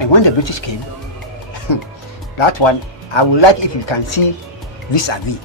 And when the British came, that one, I would like if you can see vis-a-vis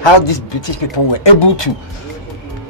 how these British people were able to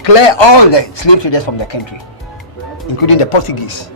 clear all the slave traders from the country, including the Portuguese,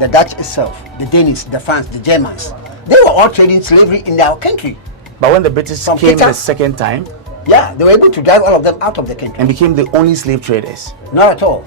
the Dutch itself, the Danish, the French, the Germans. They were all trading slavery in our country. But when the British came the second time, yeah, they were able to drive all of them out of the country and became the only slave traders. Not at all.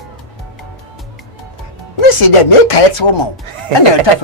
We see that make it so more, and they're tough.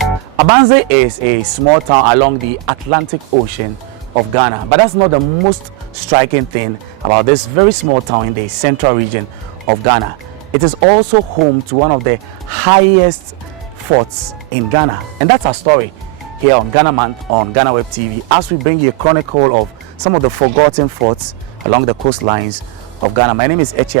Abanze is a small town along the Atlantic Ocean of Ghana, but that's not the most striking thing about this very small town in the central region of Ghana. It is also home to one of the highest forts in Ghana, and that's our story here on Ghana Month on GhanaWeb TV, as we bring you a chronicle of some of the forgotten forts along the coastlines of Ghana. My name is Echi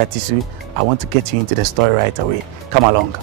Atisu. I want to get you into the story right away. Come along.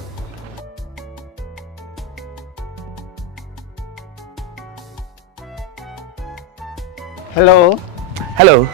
Hello. Hello.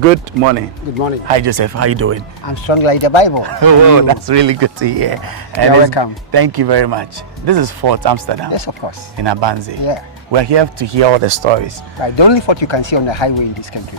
Good morning. Good morning. Hi, Joseph. How you doing? I'm strong like the Bible. Oh, that's really good to hear. And you're welcome. Thank you very much. This is Fort Amsterdam. Yes, of course. In Abanze. Yeah. We're here to hear all the stories. Right. The only fort you can see on the highway in this country.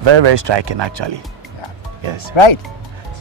Very, very striking, actually. Yeah. Yes. Right.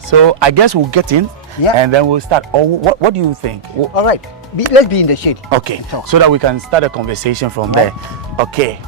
So I guess we'll get in. Yeah. And then we'll start. Oh, what do you think? All right. Let's be in the shade. Okay. So that we can start a conversation from there. Okay.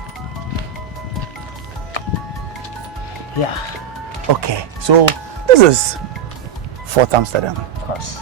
Yeah. Okay, so this is Fort Amsterdam. Of course.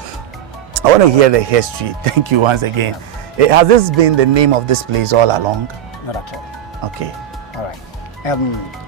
I want to hear the history. Thank you once again. Has this been the name of this place all along? Not at all. Okay. All right.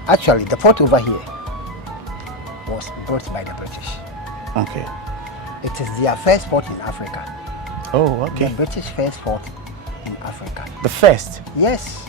Actually, the fort over here was built by the British. Okay. It is their first fort in Africa. Oh, okay. The British first fort in Africa. The first? Yes.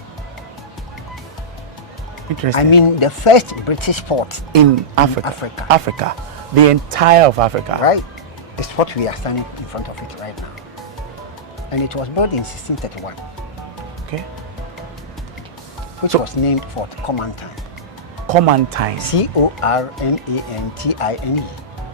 Interesting. I mean, the first British port in Africa. Africa. The entire of Africa. Right. It's what we are standing in front of it right now. And it was built in 1631. Okay. Which was named Fort Cormantine. Cormantine. C-O-R-M-A-N-T-I-N-E.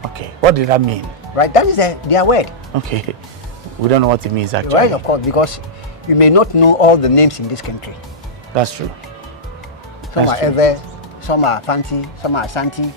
Okay. What did that mean? Right. That is their word. Okay. We don't know what it means actually. Right, of course, because you may not know all the names in this country. That's true. Some are Ewe, some are Fanti, some are Santi,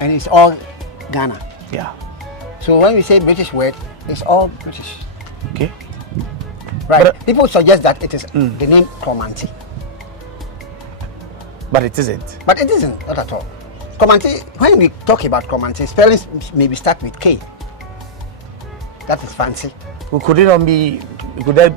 and it's all Ghana. Yeah. So when we say British word, it's all British. Okay. Right. But, people suggest that it is the name Cromanti. But it isn't. But it isn't, not at all. Cromanti, when we talk about Cromanti, spellings maybe start with K. That is fancy. Could there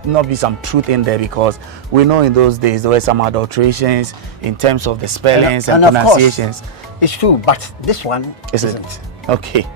not be some truth in there, because we know in those days there were some adulterations in terms of the spellings and pronunciations. Of course, it's true, but this one isn't. Okay.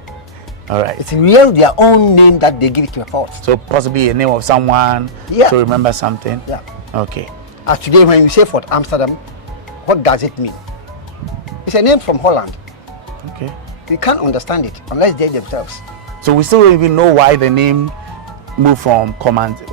All right. It's real their own name that they give it to a fort. So possibly a name of someone to remember something. Yeah. Okay. As today, when we say Fort Amsterdam, what does it mean? It's a name from Holland. Okay. We can't understand it unless they themselves. So we still don't even know why the name moved from Cormantine.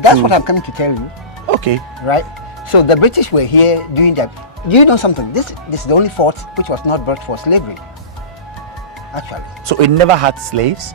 That's what I'm coming to tell you. Okay. Right? So the British were here doing that. Do you know something? This is the only fort which was not built for slavery. Actually. So it never had slaves?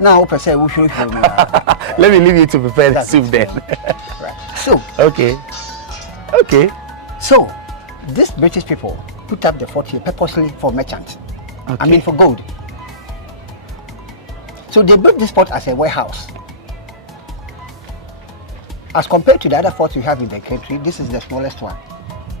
Now, per se, we should let me leave you to prepare the soup then. Right. So. Okay. Okay. So, these British people put up the fort here purposely for merchants. Okay. I mean for gold. So they built this fort as a warehouse. As compared to the other forts we have in the country, this is the smallest one.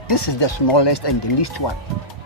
This is the smallest and the least one.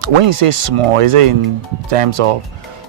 When you say small, is it in terms of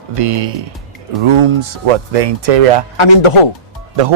the rooms, what, the interior? I mean the whole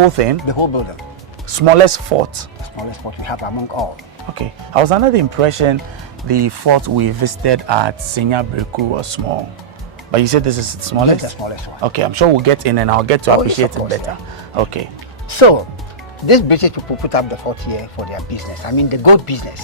thing? The whole building. Smallest fort? The smallest fort we have among all. Okay. I was under the impression the fort we visited at Senya Breku was small. But you said this is the smallest? This is the smallest one. Okay, I'm sure we'll get in and I'll get to appreciate yes, it better. Yeah. Okay. So, these British people put up the fort here for their business. I mean the gold business.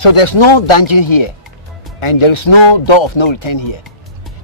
So there's no dungeon here. And there is no door of no return here.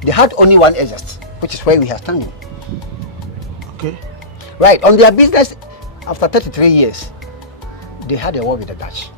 They had only one exit, which is where we are standing. Okay. Right, on their business, after 33 years, they had a war with the Dutch.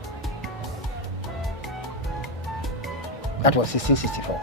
That was 1664.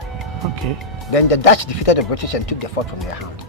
Okay. Then the Dutch defeated the British and took the fort from their hand.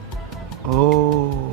Oh.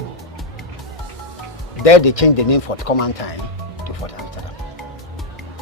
There they changed the name Fort Commandant to Fort Amsterdam.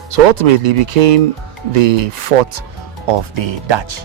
So ultimately it became the fort of the Dutch.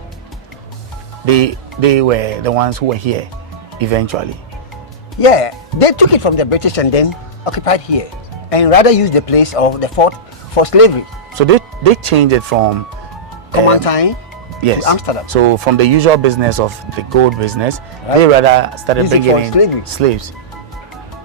They were the ones who were here eventually. Yeah, they took it from the British and then occupied here, and rather used the place of the fort for slavery. So they changed it from Commandant yes, to Amsterdam. So from the usual business of the gold business, right, they rather started bringing in slaves.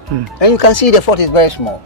And you can see the fort is very small.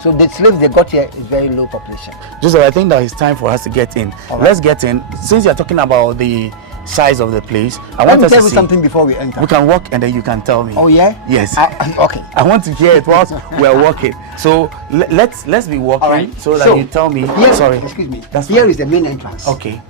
So the slaves they got here is very low population. Joseph, I think that it's time for us to get in. Right. Let's get in. Since you're talking about the size of the place, I Let want me us tell to you see. something before we enter. We can walk and then you can tell me. Oh yeah? Yes. Okay. I want to hear it whilst we're walking. So let's be walking. All right. So that you tell me. Here, Sorry. Excuse me. That's Here fine. is the main entrance. Okay.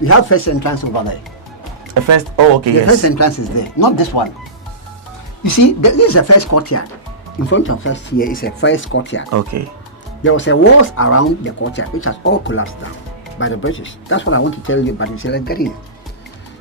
We have first entrance over there. The first. Oh, okay. The Yes. first entrance is there, not this one. You see, this is the first courtyard. In front of us here is a first courtyard. Okay. There was a walls around the courtyard which has all collapsed down by the British. That's what I want to tell you, but you say let's get in.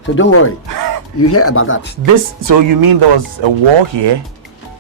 So don't worry. You hear about that. This. So you mean there was a wall here,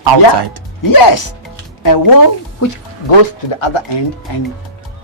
outside? Yeah. Yes. A wall which goes to the other end and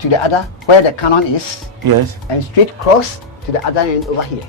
to the other where the cannon is. Yes. And straight cross to the other end over here.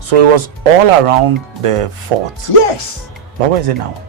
So it was all around the fort. Yes. But where is it now?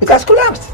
It has collapsed.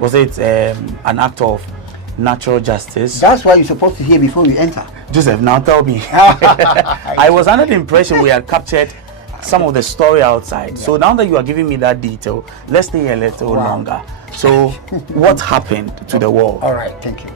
Was it an act of natural justice? That's why you're supposed to hear before you enter. Joseph, now tell me. I was under the impression we had captured some of the story outside. Yeah. So now that you are giving me that detail, let's stay a little longer. So what happened to the wall? All right, thank you.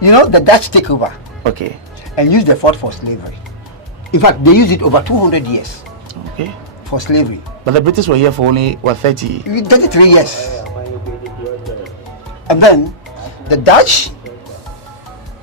You know, the Dutch take over. Okay. And use the fort for slavery. In fact, they used it over 200 years. Okay. For slavery. But the British were here for only, what, 33 years. And then the Dutch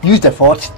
used the fort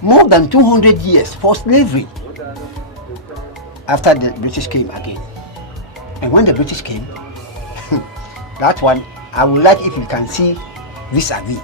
more than 200 years for slavery after the British came again. And when the British came, that one, I would like if you can see vis-a-vis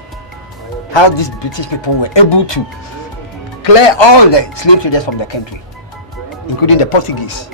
how these British people were able to clear all the slave traders from the country, including the Portuguese,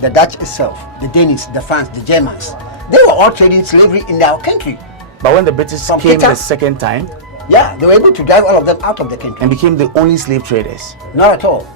the Dutch itself, the Danish, the French, the Germans. They were all trading slavery in our country. But when the British came the second time, yeah, they were able to drive all of them out of the country. And became the only slave traders? Not at all.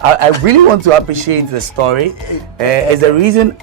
I really want to appreciate the story. It's the reason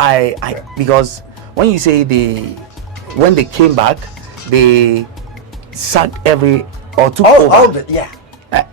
because when you say when they came back, they sacked took over. Yeah.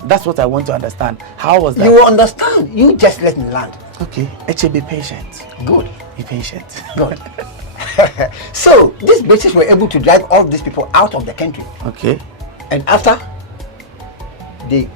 That's what I want to understand. How was that? You will understand. You just let me land. Okay. Be patient. Good. Be patient. Good. So these British were able to drive all these people out of the country. Okay. And after they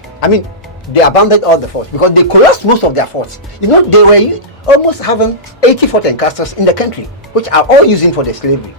abandoned all the forts because they collapsed most of their forts. You know, they were almost having 80 forts and castles in the country, which are all using for the slavery.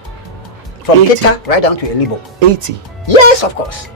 From Keita right down to Elibo. 80? Yes, of course.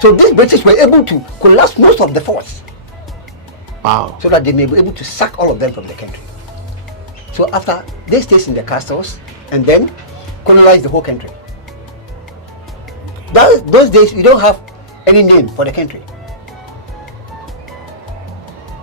So these British were able to collapse most of the forts. Wow. So that they may be able to sack all of them from the country. So after, they stayed in the castles and then colonized the whole country. Those days, we don't have any name for the country.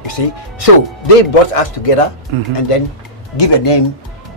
You see? So they brought us together and then give a name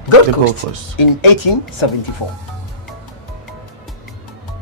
Gold Coast in 1874.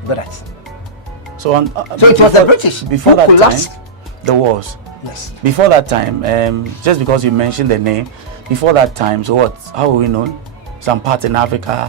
But that's so it was the British before that collapsed. time. The wars. Yes. Before that time, just because you mentioned the name, before that time, so what? How were we known? Some parts in Africa.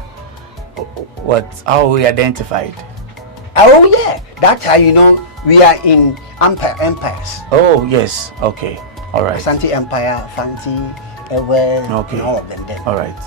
What? How were we identified? Oh yeah, that's how you know we are in empires. Oh yes. Okay. All right. Asante Empire, Fanti, Ewe, Okay. and all of them there. All right.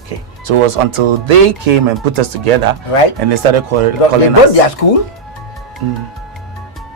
Okay. So it was until they came and put us together, right? And they started Because calling they us. got their school,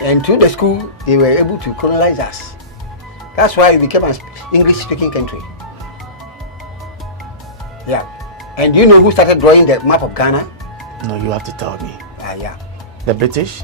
and through the school they were able to colonize us. That's why we became an English-speaking country. Yeah. And do you know who started drawing the map of Ghana? No, you have to tell me. Yeah. The British?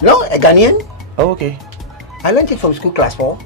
No, a Ghanaian. Oh, okay. I learned it from school class 4.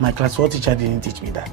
My class 4 teacher didn't teach me that.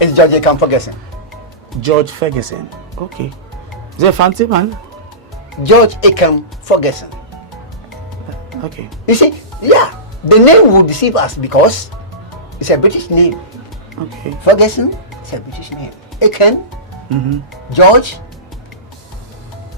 It's George A. Ferguson. George Ferguson. Okay. Is it a fancy man? George A. Ferguson. Okay. You see, yeah, the name will deceive us because it's a British name. Okay. Ferguson, it's a British name. Aiken, George.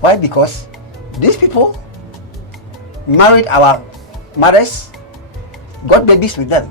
Why? Because these people married our mothers, got babies with them,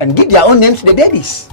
and give their own names to the babies.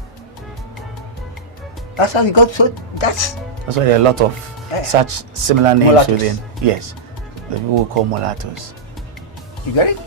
That's how we got. So that's why there are a lot of such similar names mulattoes. within. Yes. The people will call mulattoes. You got it?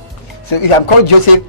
So if I'm called Joseph,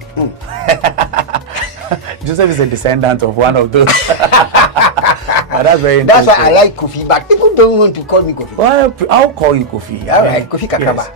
Joseph is a descendant of one of those. That's very that's interesting. why I like Kofi, but people don't want to call me Kofi. Well, I'll call you Kofi. All right, Kofi Kakaba.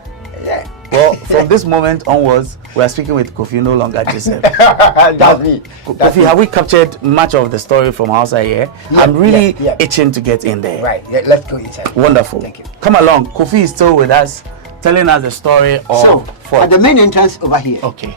Yes. Yeah. Well, from this moment onwards, we are speaking with Kofi, no longer Joseph. That's me. Kofi, have we captured much of the story from outside here? Yeah, I'm really yeah. itching to get in there. Right, yeah, let's go inside. Wonderful. Thank you. Come along. Kofi is still with us, telling us the story of So, Fort. at the main entrance over here, Okay.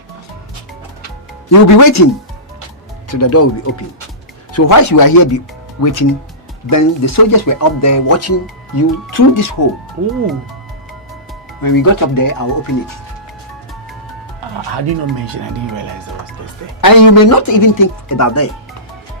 you will be waiting till the door will be open. So whilst you are here waiting, then the soldiers were up there watching you through this hole. Ooh. When we got up there, I will open it. How do you not mention? I didn't realize there was this there. And you may not even think about that,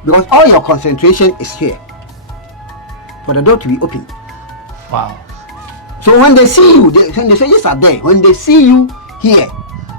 because all your concentration is here for the door to be open. Wow. So when they see you, when the soldiers are there, when they see you here,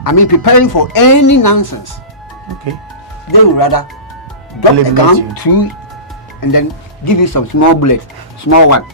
I mean preparing for any nonsense, Okay. they would rather drop a Eliminate gun you. through and then give you some small bullets, small one.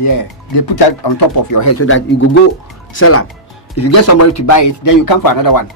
Yeah, they put that on top of your head so that you go sell them. If you get somebody to buy it, then you come for another one.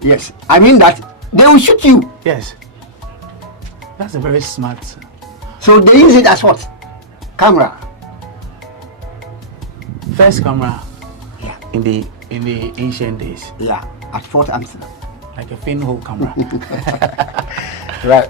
Yes, I mean that they will shoot you. Yes. That's a very smart. So they use it as what? Camera. First camera. Yeah. In the ancient days, Yeah, at Fort Amsterdam. like a pinhole camera. Right.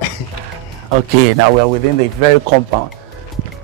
Okay, now we are within the very compound.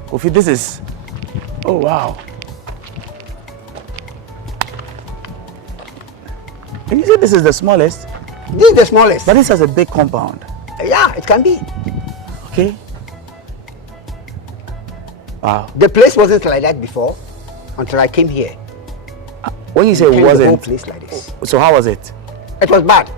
Kofi, this is. Oh wow. And you said this is the smallest, This is the smallest. but this has a big compound. Yeah, it can be. Okay. Wow. The place wasn't like that before until I came here. When you say it Came the whole wasn't, place like this. so how was it? It was bad.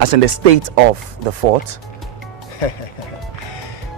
As in the state of the fort?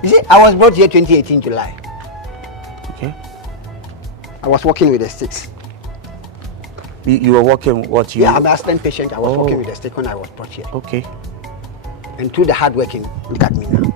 You see, I was brought here 2018 July. Okay. I was working with the sticks. You were working what you? Yeah, I'm an asthma patient. I was Oh. working with the stick when I was brought here. Okay. And through the hard working, look at me now.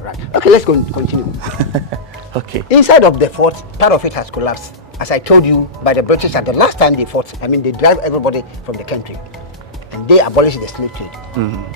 Right. Okay, let's go continue. Okay. Inside of the fort, part of it has collapsed. As I told you, by the British at the last time they fought, I mean, they drive everybody from the country. And they abolished the slave trade.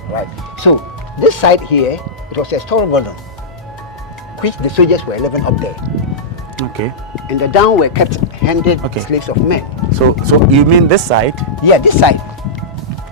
Right. So, this side here, it was a store building, which the soldiers were living up there. Okay. And the down were kept handed Okay. slaves of men. So you mean this side? Yeah, this side.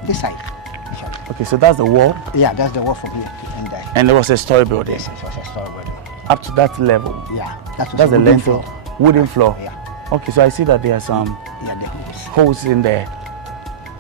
This side. Sorry. Okay, so that's the wall, Yeah, that's the wall from here to end there. and there was a story building Yes, it was a store building. up to that level. Yeah, that's That's the wooden length floor. of wooden floor. Yeah, Okay, so I see that there are some yeah, the holes. holes in there.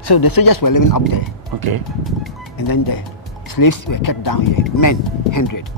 So the soldiers were living up there, Okay. and then the slaves were kept down here. Men, 100.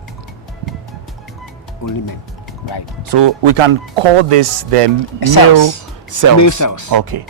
Only men. Right. So we can call this the male Cells. cells. Male cells. Okay.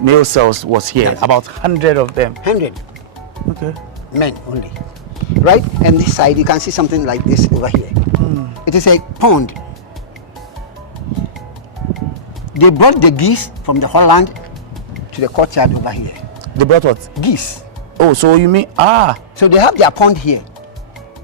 Male cells was here, Yes. about 100 of them. 100 Okay. men only. right? And this side, you can see something like this over here. It is a pond. They brought the geese from the Holland to the courtyard over here. They brought what? Geese. Oh, so you mean, So they have their pond here.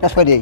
That's where they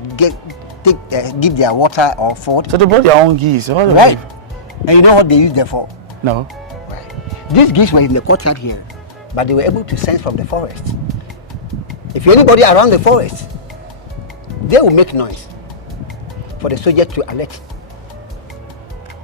give their water or food. so they brought their own geese. What Right. And you know what they use them for? No. Right. These geese were in the courtyard here, but they were able to sense from the forest. If anybody around the forest, they will make noise for the soldiers to alert.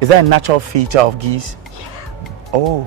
Is that a natural feature of geese? Oh,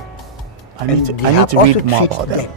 I need to read more about them.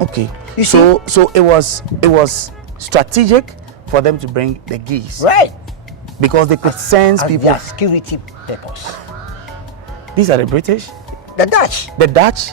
Okay. You so it was strategic for them to bring the geese. Right. Because they could sense As people. their security purpose. These are the British? The Dutch. The Dutch?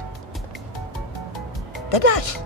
The Dutch.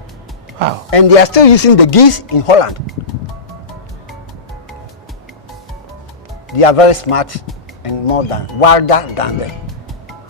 Wow. And they are still using the geese in Holland. They are very smart and wilder than the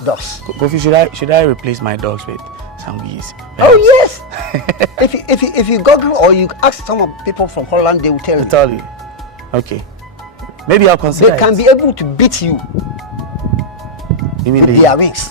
dogs. Kofi, should I replace my dogs with some geese? Oh yes. if you Google or you ask some of people from Holland, they will tell you. Okay. Maybe I'll consider. They can be able to beat you. You mean with their wings?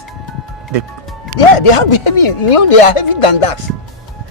Yeah, they have heavy. You know, they are heavy than ducks.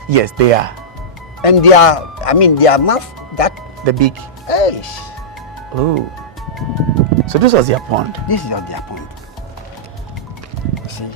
Yes, they are. And they are. I mean, their mouth the beak. Hey. Oh. So this was their pond. This is their pond. You see,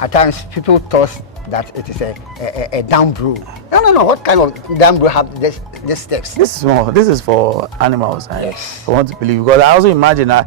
at times people thought that it is a dam brew. No. What kind of dam brew have these steps? This is small. This is for animals. Yes. I want to believe, because I also imagine I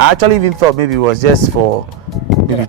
actually even thought maybe it was just for maybe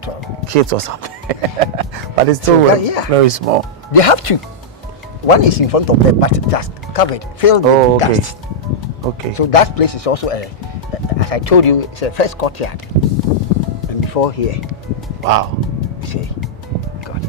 kids or something. But it's still very small. They have two. One is in front of them, but just covered, filled with dust. Okay. So that place is also as I told you, it's a first courtyard. And before here. Wow. You see. God.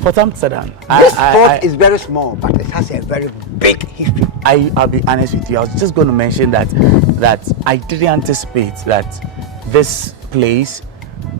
Fort Amsterdam. This fort is very small, but it has a very big history. I'll be honest with you. I was just going to mention that I didn't anticipate that this place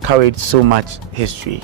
carried so much history.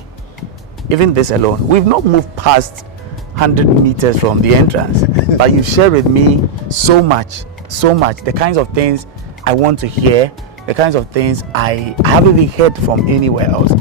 Even this alone. We've not moved past 100 meters from the entrance, but you share with me so much, the kinds of things I want to hear, the kinds of things I haven't even heard from anywhere else.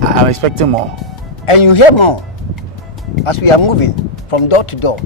I'm expecting more. And you hear more as we are moving from door to door.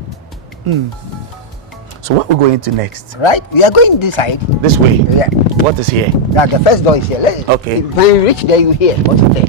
So what we're going to next? Right? We are going this side. This way? Yeah. What is here? Now the first door is here. Okay. When you reach there, you hear what is there.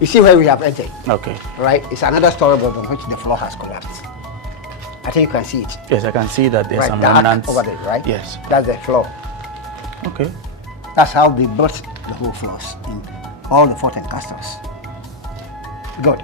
You see where we have entered? Okay. Right? It's another story building which the floor has collapsed. I think you can see it. Yes, I can see that there's some the remnants over there, right? Yes. That's the floor. Okay. That's how they built the whole floors in all the forts and castles. Good.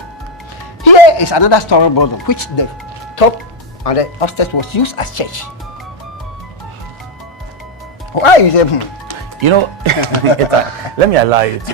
Here is another story building which the top and the upstairs was used as church. Why you say You know, let me allow you to.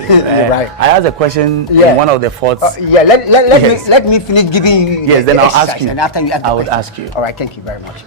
Right. I asked a question in one of the forts. Let me finish giving you then I'll ask you. And after you ask I would ask you. All right, thank you very much.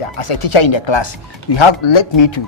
Yeah, as a teacher in the class, you have let me to,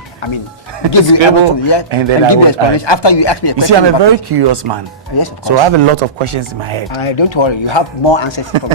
give you everything, and then give I you would explanation after you ask me a question. You see, I'm a very curious man. Yes, of course. So I have a lot of questions in my head. Don't worry, you have more answers from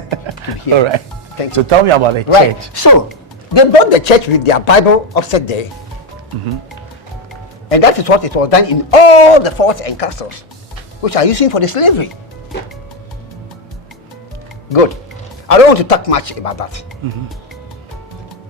here. All right. Thank you. So tell me about the Right. church. So they built the church with their Bible upset there. And that is what it was done in all the forts and castles, which are using for the slavery. Good. I don't want to talk much about that.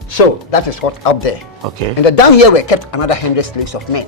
So that is what up there. Okay. And down here were kept another 100 slaves of men.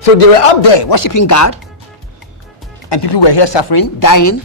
So they were up there worshiping God, and people were here suffering, dying,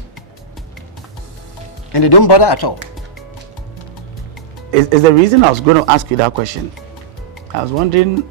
and they don't bother at all. Is the reason I was going to ask you that question. I was wondering,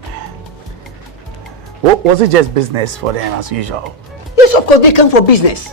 was it just business for them as usual? Yes, of course, they came for business.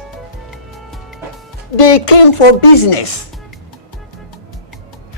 They came for business.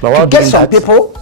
But to get some people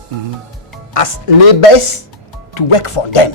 as laborers to work for them.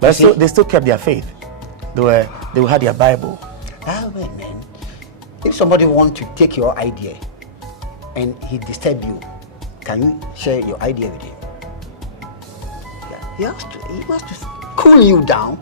But they still kept their faith. They had their Bible. Well, man, if somebody wants to take your idea and he disturb you, can you share your idea with him? Yeah. he wants to cool you down.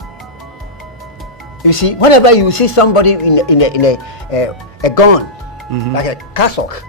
You see, whenever you see somebody in a gun, like a cassock,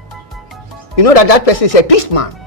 you know that person is a peaceman.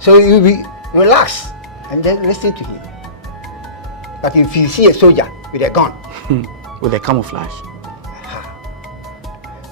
So you be relax and then listen to him. But if you see a soldier with a gun, with a camouflage,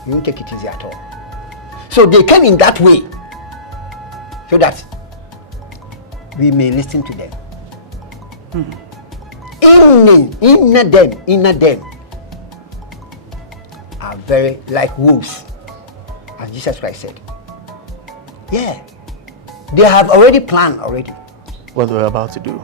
you won't take it easy at all. So they came in that way, so that we may listen to them. Inner them are very like wolves, as Jesus Christ said. Yeah, they have already planned what they were about to do.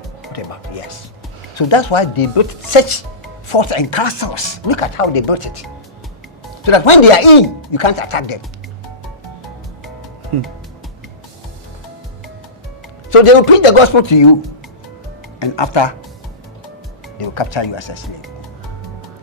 Yes. So that's why they built such forts and castles. Look at how they built it, so that when they are in, you can't attack them. So they will preach the gospel to you, and after they will capture you as a slave.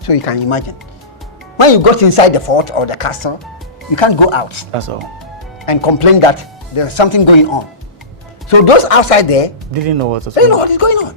So you can imagine, when you got inside the fort or the castle, you can't go out. That's all. And complain that there's something going on. So those outside there, they didn't know what was they going know on. what is going on.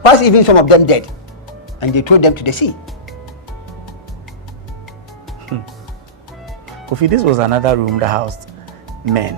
Plus, even some of them dead, and they threw them to the sea. Kofi, this was another room that housed men.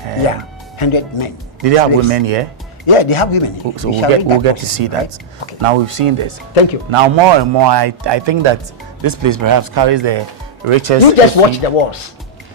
Yeah, 100 men. Did they have Slaves. women here? Yeah, they have women. So we'll get to see that. Right? Okay. Now we've seen this. Thank you. Now more and more, I think that this place perhaps carries the richest. You just watch history. the walls.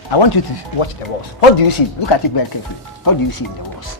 I want you to watch the walls. What do you see? Look at it very carefully. What do you see in the walls?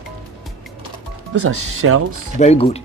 Those are shells. Very good.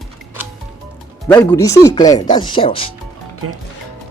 Very good. You see it clear. That's shells. Okay.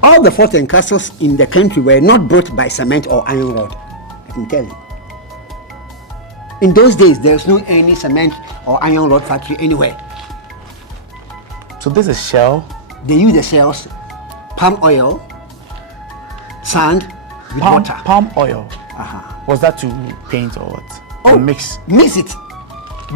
All the forts and castles in the country were not built by cement or iron rod. I can tell you. In those days, there's no any cement or iron rod factory anywhere. So this is shell. They use the shells, palm oil, sand with water. Palm oil. Was that to paint or what? Or mix? Mix it.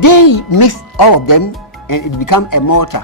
They mix all of them and it become a mortar,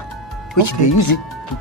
which they use it to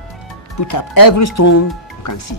put up every stone you can see.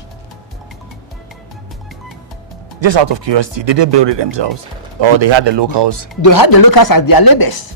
Just out of curiosity, did they build it themselves? Or they had the locals? They had the locals as their laborers,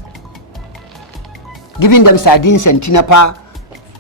giving them sardines and tinapa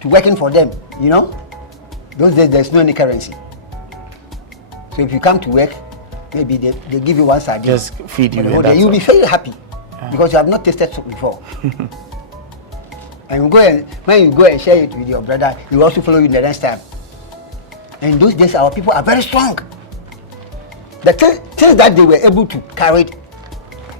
to working for them, you know? Those days there's no any currency. So if you come to work, maybe they give you one sardine. Just feed you. And you'll be very happy because you have not tasted soup before. And when you go and share it with your brother, he will also follow you the next time. And in those days, our people are very strong. The things that they were able to carry,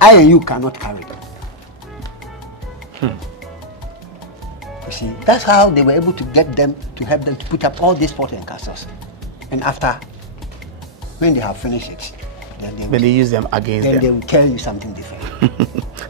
I and you cannot carry. You see, that's how they were able to get them to help them to put up all these forts and castles. And after, when they have finished it, then they use them against them. Then they will tell you something different.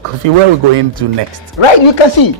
Kofi, where are we going to next? Right, you can see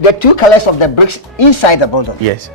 the two colors of the bricks inside the building. Yes.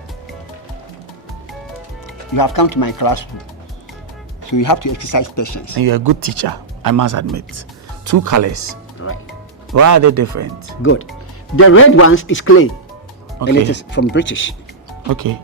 You have come to my classroom, so you have to exercise patience. And you're a good teacher, I must admit. Two colors. Right. Why are they different? Good. The red ones is clay, Okay. and it is from British. Okay.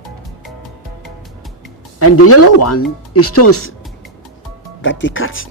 And the yellow one is stones that they cut.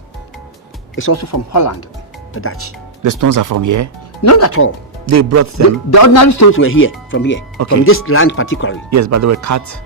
It's also from Holland, the Dutch. The stones are from here? Not at all. They brought them? The ordinary stones were here, from here, Okay. from this land particularly. Yes, but they were cut.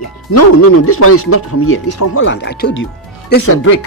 Yeah. No, this one is not from here. It's from Holland, I told you. This is a brick.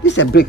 This is a brick.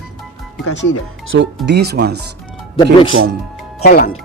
You can see them. So these ones The came bricks from Holland.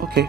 Okay.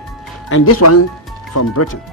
And this one from Britain.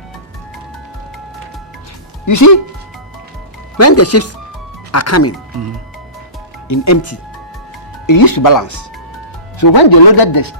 You see, when the ships are coming in empty, it used to balance. So when they loaded this,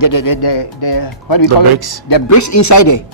the what do we call bricks? it? The bricks inside the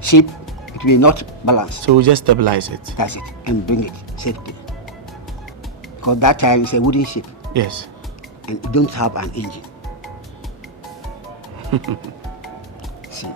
ship, it will not balance. So we just stabilize it. That's it, and bring it safely. Because that time it's a wooden ship Yes. and it don't have an engine. See,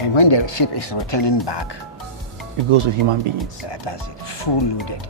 and when the ship is returning back, It goes with human beings. that's it, full loaded.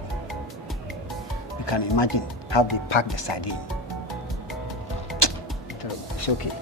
You can imagine how they pack the sardine. It's okay.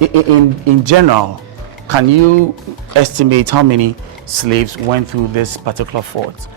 In general, can you estimate how many slaves went through this particular fort?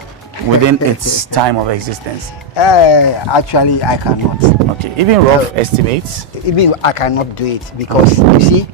within its time of existence? Actually, I cannot. Okay, even rough estimates? Even I cannot do it because, you see,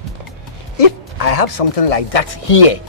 if I have something like that here,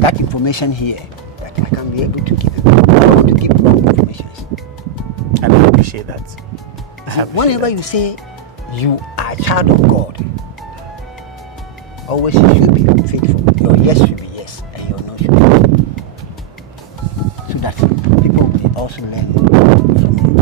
that information here, that I can be able to give wrong information. And I appreciate that. Whenever you say you are a child of God, always you should be faithful. Your yes should be yes, and your no should be no. So that people will also learn from you.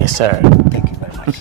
Yes, sir. Thank you very much.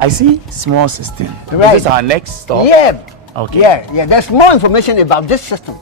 I see small system. Right. Is this our next stop? Yeah. Okay. Yeah. There's more information about this system.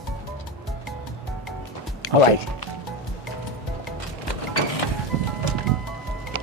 All right.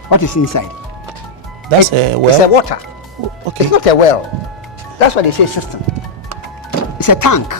What is inside? That's a well. It's a water. Okay. It's not a well. That's why they say system. It's a tank.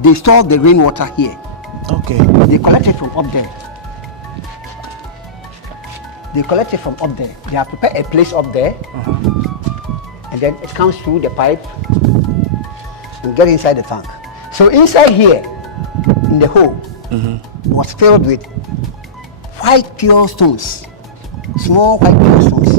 They store the rainwater here. Okay. They collect it from up there. They have prepared a place up there, and then it comes through the pipe and get inside the tank. So inside here, in the hole, was filled with white pure stones. Small white pure stones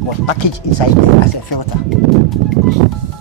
was packaged inside there as a filter.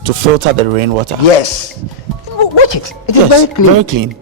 To filter the rainwater? Yes. Watch it. It is very clean. Very clean.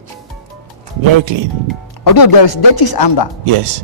Very clean. Although there is dirty amber. Yes.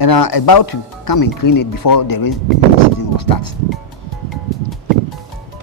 And I'm about to come and clean it before the rain season will start.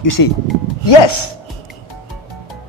You see, yes,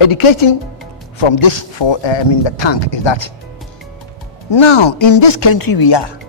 educating from this the tank is that now in this country we are,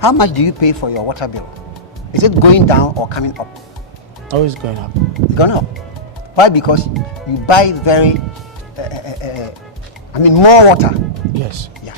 how much do you pay for your water bill? Is it going down or coming up? Always going up. Going up. Why? Because you buy very, more water. Yes. Yeah.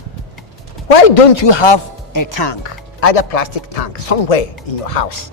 Why don't you have a tank, either plastic tank, somewhere in your house,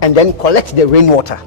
and then collect the rainwater,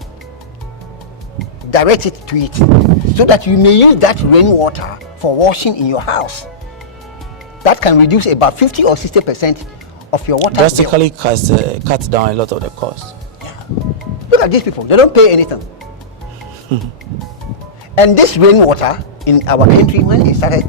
direct it to it, so that you may use that rainwater for washing in your house? That can reduce about 50 or 60% of your water drastically cuts down a lot of the cost. Yeah. Look at these people, they don't pay anything. And this rainwater in our country, when it started,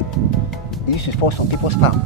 it used to fall on people's farm,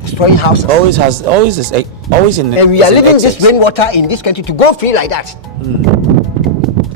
destroying houses. Always in. And we are leaving this rainwater in this country to go free like that.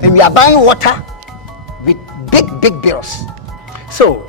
And we are buying water with big bills. So,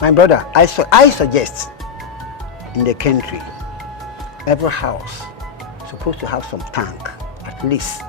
my brother, I suggest in the country, every house is supposed to have some tank, at least,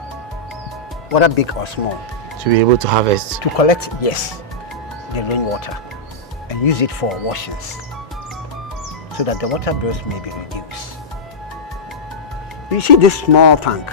whether big or small, to be able to harvest. to collect, yes, the rainwater and use it for washings, so that the water bills may be reduced. You see this small tank,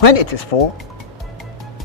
when it is full,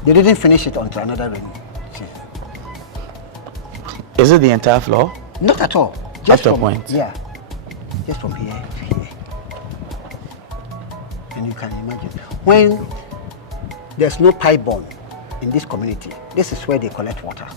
they didn't finish it until another rain season. Is it the entire floor? Not at all. Just a point. Yeah. Just from here to here. And you can imagine, when there's no pipe bomb in this community, this is where they collect water.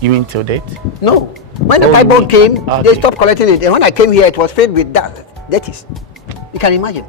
You mean till date? No. When the pipe bomb came, they stopped collecting it. And when I came here, it was filled with dirties. You can imagine.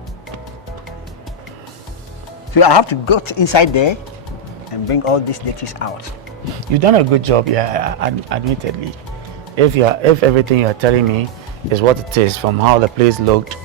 So I have to go inside there and bring all these dirties out. You've done a good job, yeah, admittedly. If everything you're telling me is what it is, from how the place looked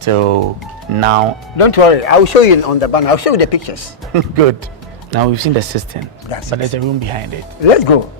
till now. Don't worry, I will show you on the banner. I'll show you the pictures. Good. Now we've seen the system, That's but it. there's a room behind it. Let's go.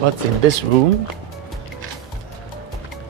What's in this room?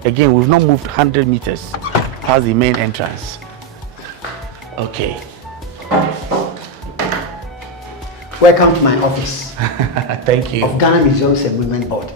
Again, we've not moved 100 meters past the main entrance. Okay. Welcome to my office. Thank you. Of Ghana Museums and Movement Board.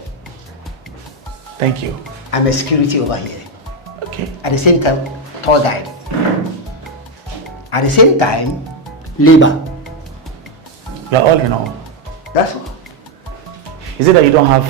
Thank you. I'm a security over here. Okay. At the same time, tour guide. At the same time, labor. You're all in all. That's all. Is it that you don't have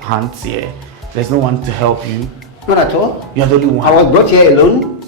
hands here? There's no one to help you? Not at all. You're the only one. I was brought here alone.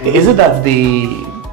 Is it that the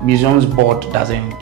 museum's board doesn't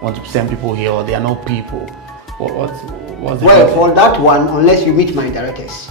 want to send people here, or there are no people? What's the Well, reason? for that one, unless you meet my directors.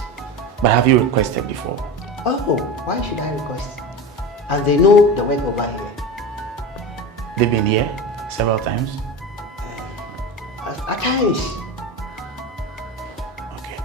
But have you requested before? Oh, why should I request? As they know the work over here. They've been here several times. At times. Okay.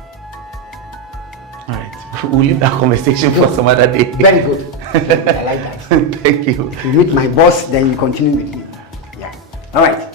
All right. We'll leave that conversation for some other day. Very good. I like that. Thank you. You meet my boss, then you continue with me. Yeah. All right.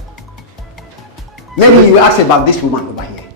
Maybe you ask about this woman over here.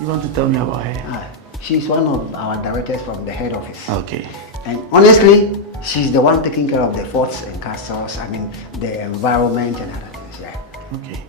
You want to tell me about her? She's one of our directors from the head office. Okay. And honestly, she's the one taking care of the forts and castles, I mean, the environment and other things, yeah. Okay.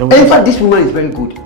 In fact, this woman is very good.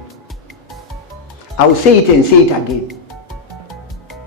I will say it and say it again.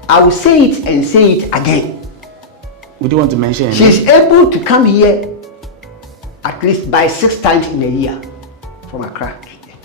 I will say it and say it again. Would you want to mention her name? She's able to come here at least by 6 times in a year from Accra.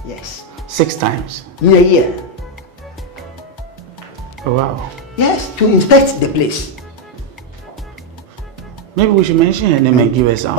Yes. 6 times? In a year. Oh, wow. Yes, to inspect the place. Maybe we should mention her name and give her some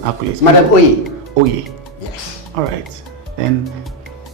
accolades. Madam Oye. Oye. Yes. All right. Then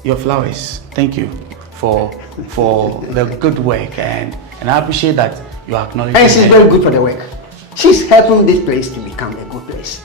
your flowers. Thank you for the good work, and I appreciate that you acknowledge. And she's very good for the work. She's helping this place to become a good place.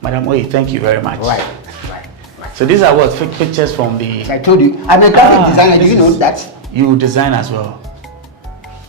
Madam Oye, thank you very much. Right. So these are what? Fake pictures from the... I told you, I'm a graphic designer. Do you know that? You design as well.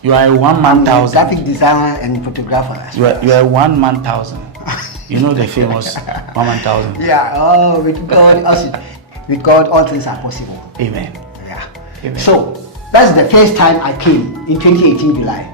You are a one-man thousand. Graphic designer and photographer. You are a one-man thousand. You know the famous 1,000. Yeah. Oh, with God, all things are possible. Amen. Yeah. Amen. So that's the first time I came in 2018 July.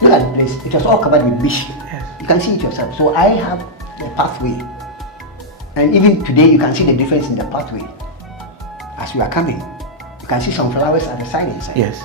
Look at the place. It was all covered with bush. Yes. You can see it yourself. So I have the pathway, and even today you can see the difference in the pathway. As we are coming, you can see some flowers at the side inside. Yes.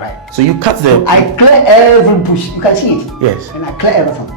Right. So you cut the... I clear every bush. You can see it. Yes. And I clear everything.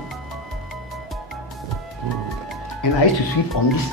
And I used to sweep on this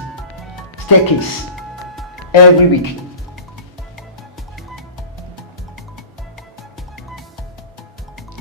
staircase every week.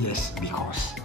Yes, because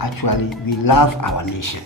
actually we love our nation.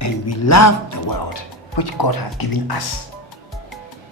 And we love the world which God has given us.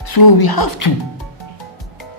So we have to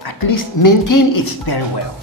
at least maintain it very well.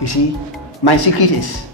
You see, my secret is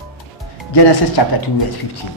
Genesis chapter 2 verse 15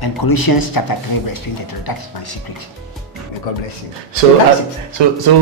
and Colossians chapter 3 verse 23. That is my secret. May God bless you. So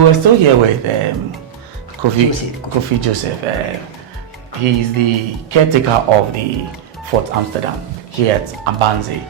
we're still here with Kofi Joseph. He is the caretaker of the Fort Amsterdam here at Ambanze.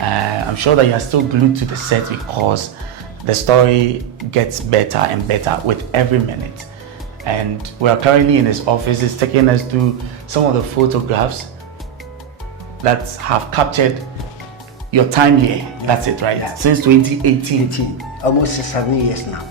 I'm sure that you are still glued to the set because the story gets better and better with every minute. And we are currently in his office. He's taking us to some of the photographs that have captured your time here. That's it, right? Yeah. Since 2018. Almost 7 years now.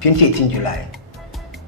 2018 July.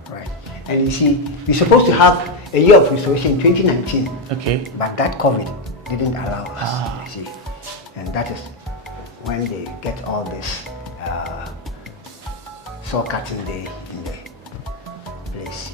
Right. And you see, we're supposed to have a year of restoration in 2019. Okay. But that COVID didn't allow us. You see. And that is when they get all this saw cutting day in the place.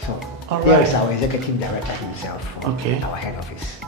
So there is our executive director himself from our head office.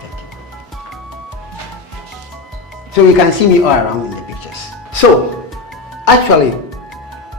Thank you. So you can see me all around in the pictures. So actually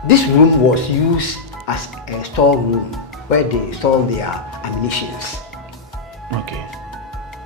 this room was used as a storeroom where they store their ammunitions. Okay.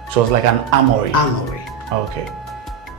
So it's like an armory. Armory. Okay.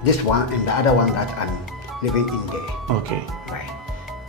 This one and the other one that I'm living in there. Okay. Right.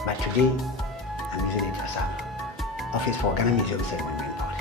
But today, I'm using it as an office for Ghana Museum Ceremony Board.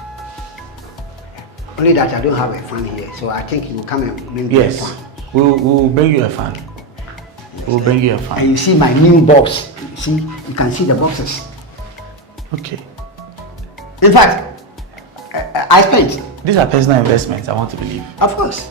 Only that I don't have a fan here, so I think you will come and bring me a fan. We'll bring you a fan. Yes, we'll bring you a fan. And you see my new box. You see, you can see the boxes. Okay. In fact, I spent. These are personal investments, I want to believe. Of course.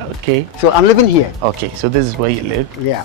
Okay. So I'm living here. Okay, so this is where you live? Yeah.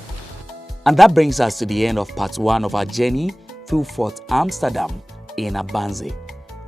And that brings us to the end of part 1 of our journey through Fort Amsterdam in Ambanze.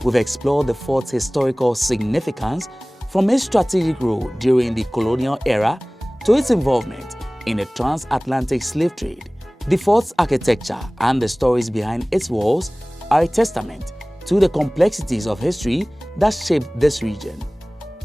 We've explored the fort's historical significance from its strategic role during the colonial era to its involvement in the transatlantic slave trade. The fort's architecture and the stories behind its walls are a testament to the complexities of history that shaped this region.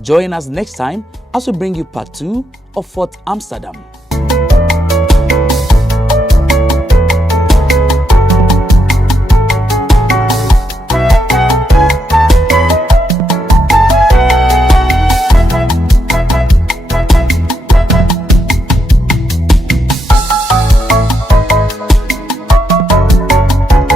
Join us next time as we bring you part 2 of Fort Amsterdam.